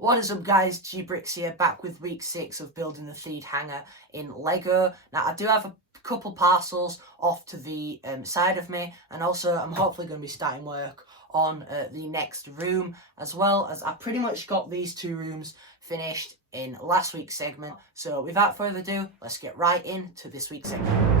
What is up guys, G-Bricks here, back with week 6 of building the theed hangar in Lego. Now I do have a couple parcels off to the side of me, and also I'm hopefully going to be starting work on the next room, as well as I pretty much got these two rooms finished in last week's segment. So without further ado, let's get right into this week's segment.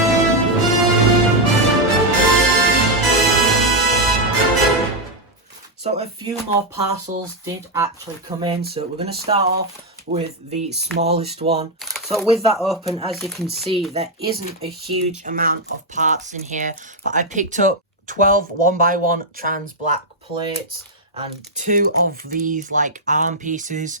So a few more parcels did actually come in, so we're going to start off with the smallest one. So with that open, as you can see, there isn't a huge amount of parts in here, but I picked up 12 1x1 trans black plates and 2 of these like arm pieces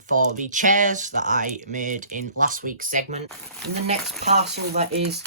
for the chairs that I made in last week's segment. In the next parcel, there is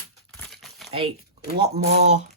a lot more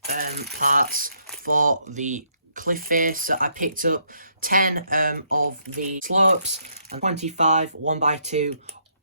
parts for the cliff face. So I picked up 10 of the slopes and 25 1x2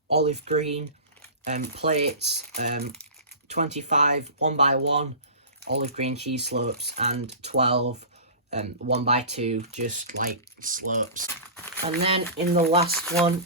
olive green plates, 25 1x1 olive green cheese slopes, and 12 1x2 just like slopes. And then in the last one,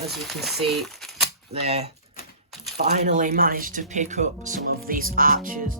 as you can see there, finally managed to pick up some of these arches.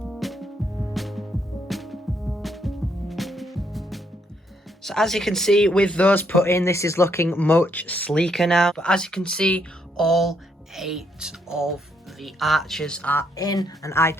So as you can see, with those put in, this is looking much sleeker now. But as you can see, all 8 of the arches are in, and I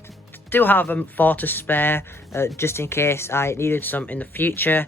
do have them 4 to spare, just in case I needed some in the future.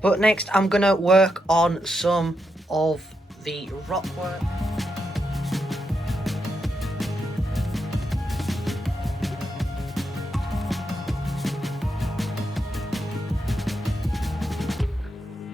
But next, I'm gonna work on some of the rock work.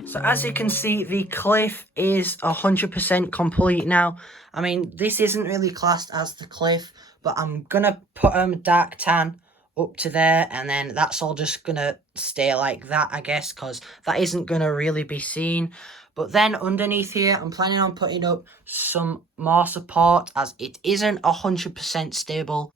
So as you can see, the cliff is 100% complete now. I mean, this isn't really classed as the cliff, but I'm gonna put dark tan up to there, and then that's all just gonna stay like that, I guess, because that isn't gonna really be seen. But then underneath here, I'm planning on putting up some more support, as it isn't 100% stable.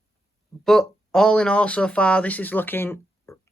But all in all, so far, this is looking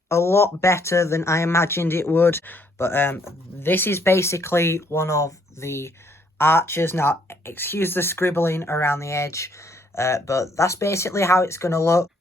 a lot better than I imagined it would. But this is basically one of the arches. Now, excuse the scribbling around the edge, but that's basically how it's going to look.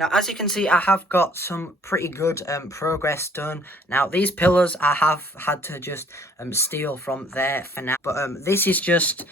Now, as you can see, I have got some pretty good progress done. Now, these pillars I have had to just steal from there for now. But this is just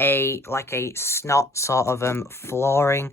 a snot sort of flooring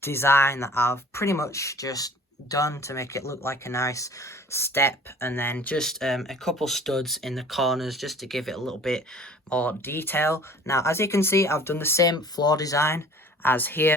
design that I've pretty much just done to make it look like a nice step, and then just a couple studs in the corners just to give it a little bit more detail. Now, as you can see, I've done the same floor design as here.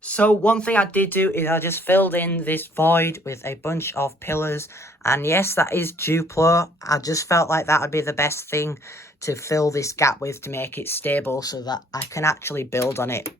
So one thing I did do is I just filled in this void with a bunch of pillars, and yes, that is Duplo. I just felt like that would be the best thing to fill this gap with to make it stable, so that I can actually build on it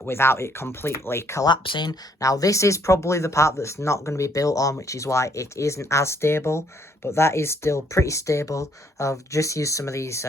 without it completely collapsing. Now, this is probably the part that's not going to be built on, which is why it isn't as stable, but that is still pretty stable. I've just used some of these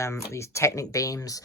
Technic beams,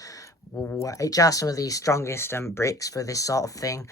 which are some of the strongest bricks for this sort of thing.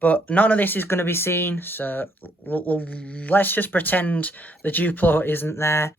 But none of this is going to be seen, so let's just pretend the Duplo isn't there.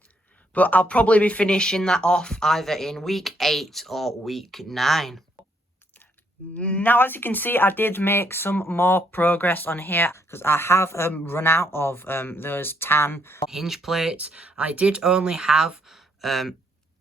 But I'll probably be finishing that off either in week 8 or week 9. Now, as you can see, I did make some more progress on here, because I have run out of those tan hinge plates. I did only have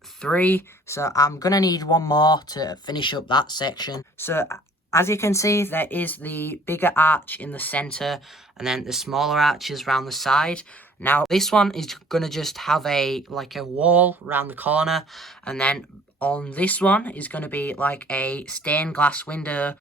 3, so I'm going to need 1 more to finish up that section. So, as you can see, there is the bigger arch in the centre, and then the smaller arches around the side. Now, this one is going to just have a wall around the corner, and then on this one is going to be like a stained glass window.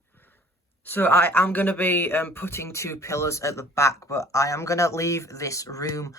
So I am going to be putting 2 pillars at the back, but I am going to leave this room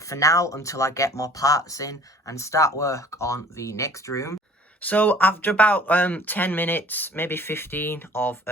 for now until I get more parts in and start work on the next room. So after about 10 minutes, maybe 15 of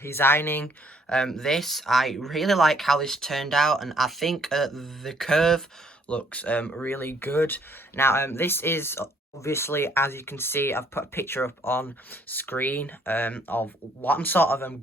designing this, I really like how this turned out, and I think the curve looks really good. Now, this is obviously, as you can see, I've put a picture up on screen of what I'm sort of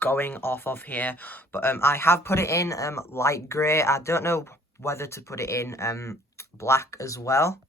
going off of here. But I have put it in light grey. I don't know whether to put it in black as well.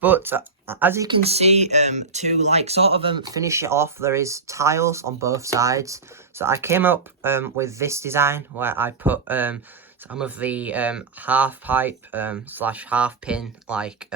But as you can see, to like sort of finish it off, there is tiles on both sides. So I came up with this design where I put some of the half pipe slash half pin like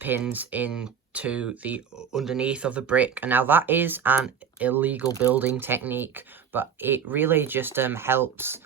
pins into the underneath of the brick. And now that is an illegal building technique, but it really just helps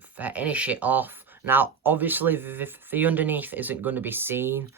finish it off. Now, obviously, the underneath isn't going to be seen,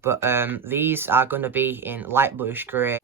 but these are going to be in light bluish grey.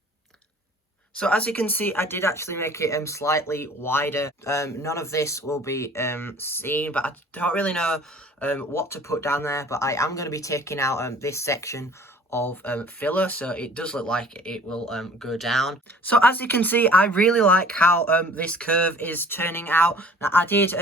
So as you can see, I did actually make it slightly wider. None of this will be seen, but I don't really know what to put down there. But I am going to be taking out this section of filler, so it does look like it will go down. So as you can see, I really like how this curve is turning out. Now I did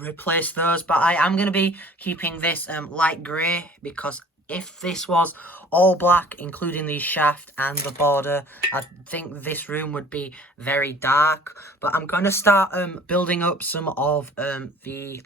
replace those, but I am going to be keeping this light grey, because if this was all black, including the shaft and the border, I think this room would be very dark. But I'm going to start building up some of the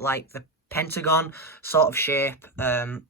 pentagon sort of shape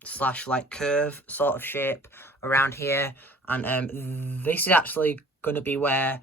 slash like curve sort of shape around here. And this is actually going to be where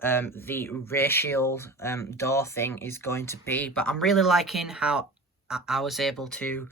the ray shield door thing is going to be. But I'm really liking how I was able to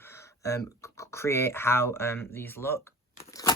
create how these look.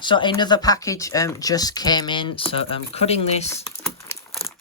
So another package just came in, so I'm cutting this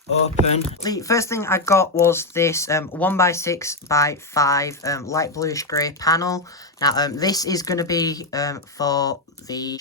open. The first thing I got was this 1x6x5 light bluish grey panel. Now this is going to be for the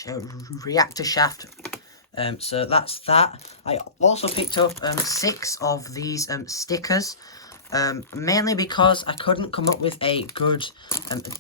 reactor shaft. So that's that. I also picked up 6 of these stickers. Mainly because I couldn't come up with a good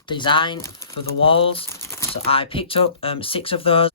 design for the walls, so I picked up 6 of those.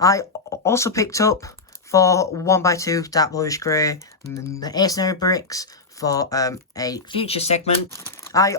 I also picked up 4 1x2 dark bluish grey masonry bricks for a future segment. I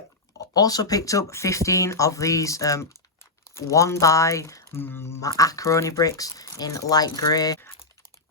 also picked up 15 of these 1x macaroni bricks in light grey.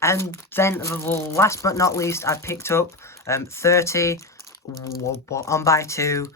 And then last but not least, I picked up 30 1x2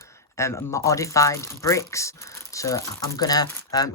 modified bricks. So I'm gonna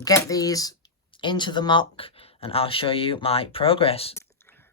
get these into the mock and I'll show you my progress.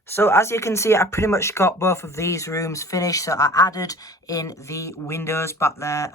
So as you can see, I pretty much got both of these rooms finished. So I added in the windows back there.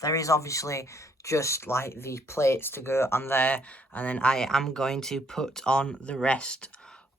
There is obviously just like the plates to go on there, and then I am going to put on the rest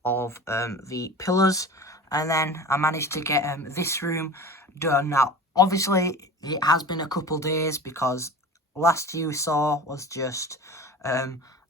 of the pillars, and then I managed to get this room done. Now obviously it has been a couple days, because last you saw was just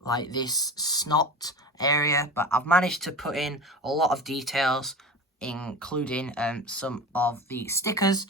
like this snot area, but I've managed to put in a lot of details, including some of the stickers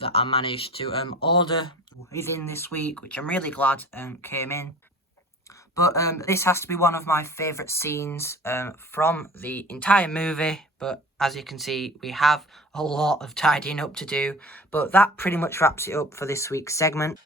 that I managed to order within this week, which I'm really glad came in. But this has to be one of my favourite scenes from the entire movie. But as you can see, we have a lot of tidying up to do. But that pretty much wraps it up for this week's segment.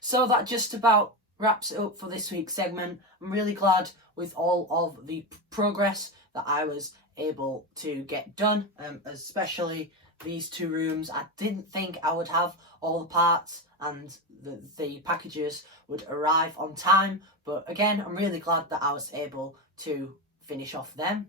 So that just about wraps it up for this week's segment. I'm really glad with all of the progress that I was able to get done, especially these 2 rooms. I didn't think I would have all the parts and the packages would arrive on time, but again, I'm really glad that I was able to finish off them.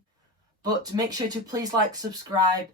But make sure to please like, subscribe,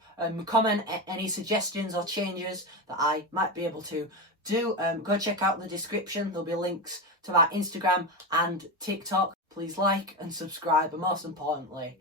comment any suggestions or changes that I might be able to do. Go check out the description, there'll be links to my Instagram and TikTok. Please like and subscribe, and most importantly,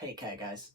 take care, guys.